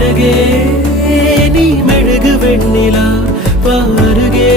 அழகே நீ மெழுகு வெண்ணிலா பாருகே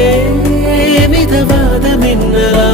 மிதவாத மின்னலா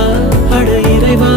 அட இறைவா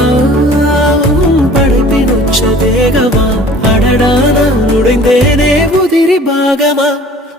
படைப்பின் உச்ச தேகமா அடடா நான் நுழைந்தேனே உதிரி பாகமா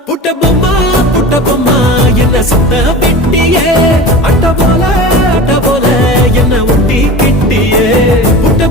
புட்ட பொம்மா என்ன சுத்த பிட்டியே அட்ட போல என்ன ஒட்டி கிட்டியே புட்ட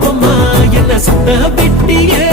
பொம்மா என்ன சுத்த பிட்டியே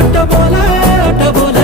அட்ட போல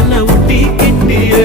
என்ன ஒட்டி கிட்டியே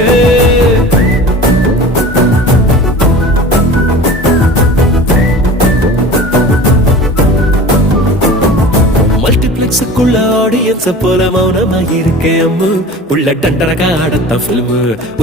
மல்டிப்ளெக்ஸுக்குள்ள ஆடியன்ஸ போல மௌனமா இருக்கேன் அம்மு உள்ள டண்டரகா அடுத்த பிலிம்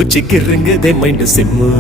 உச்சிக்கு இருங்குதே மைண்ட் சிம்மு